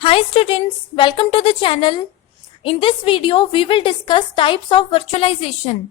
Hi students, welcome to the channel. In this video, we will discuss types of virtualization.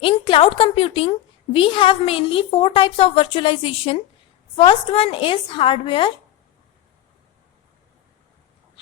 In cloud computing, we have mainly four types of virtualization. First one is hardware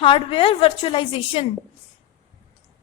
virtualization.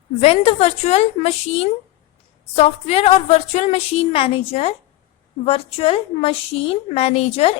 When the virtual machine software or virtual machine manager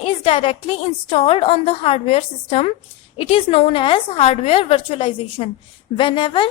is directly installed on the hardware system, it is known as hardware virtualization. Whenever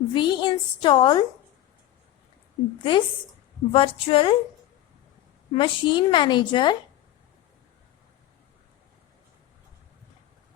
we install this virtual machine manager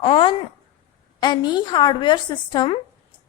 on any hardware system,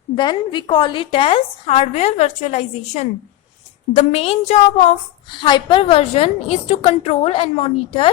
then we call it as hardware virtualization. The main job of hyperversion is to control and monitor.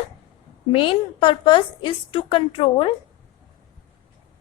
Main purpose is to control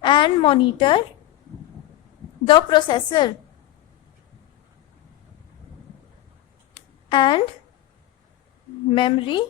and monitor the processor and memory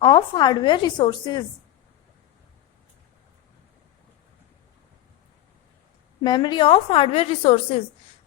of hardware resources.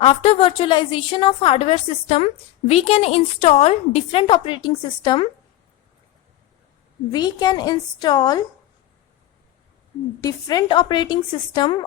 After virtualization of hardware system, we can install different operating system.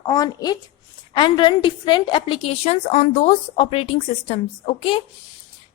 On it and run different applications on those operating systems. Okay.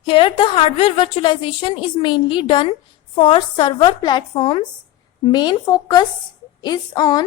Here the hardware virtualization is mainly done for server platforms. Main focus is on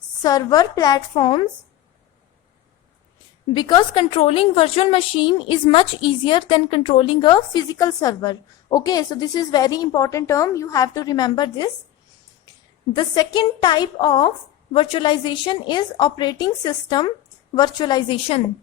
server platforms because controlling virtual machine is much easier than controlling a physical server. Okay, so this is very important term. You have to remember this. The second type of virtualization is operating system virtualization.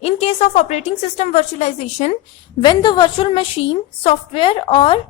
In case of operating system virtualization, when the virtual machine software or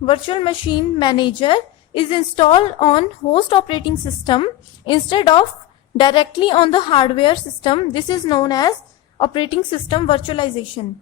virtual machine manager is installed on host operating system instead of directly on the hardware system, this is known as operating system virtualization.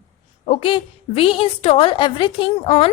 Okay, we install everything on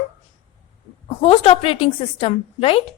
host operating system, right?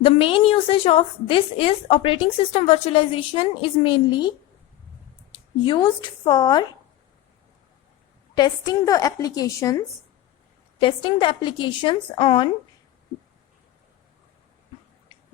The main usage of this is operating system virtualization is mainly used for testing the applications on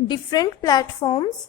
different platforms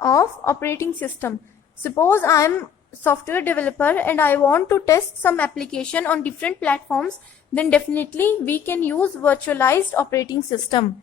of operating system. Suppose I am software developer and I want to test some application on different platforms, then definitely we can use virtualized operating system.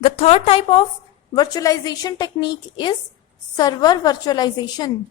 The third type of virtualization technique is server virtualization.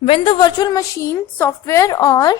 When the virtual machine software or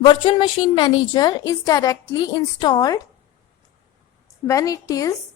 virtual machine manager is directly installed, when it is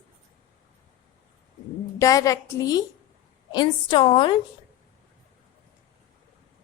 directly installed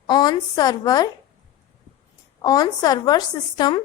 on server system,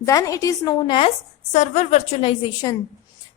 then it is known as server virtualization.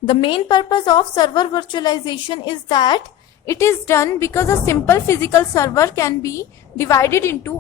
The main purpose of server virtualization is that it is done because a single physical server can be divided into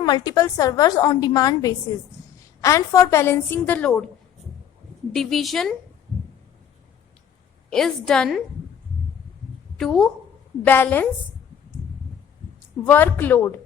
multiple servers on demand basis, and for balancing the load, division is done to balance workload.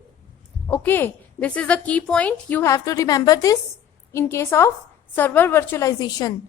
Okay, this is the key point. You have to remember this in case of server virtualization.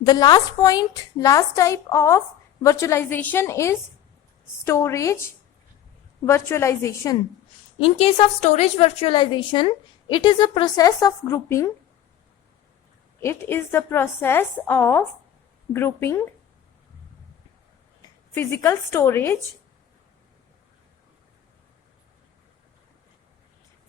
The last type of virtualization is storage virtualization. In case of storage virtualization, it is a process of grouping. Physical storage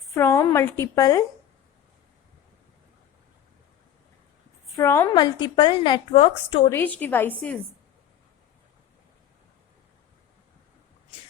from multiple network storage devices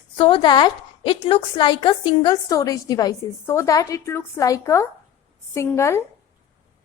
so that it looks like a single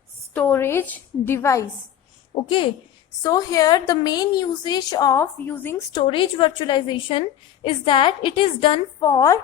storage device. Okay, so here the main usage of using storage virtualization is that it is done for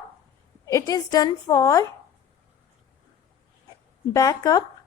backup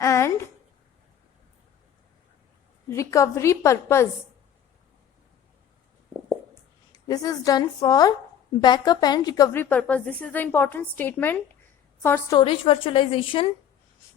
and recovery purpose. This is done for backup and recovery purpose. This is the important statement for storage virtualization.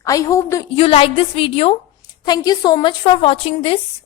I hope that you like this video. Thank you so much for watching this.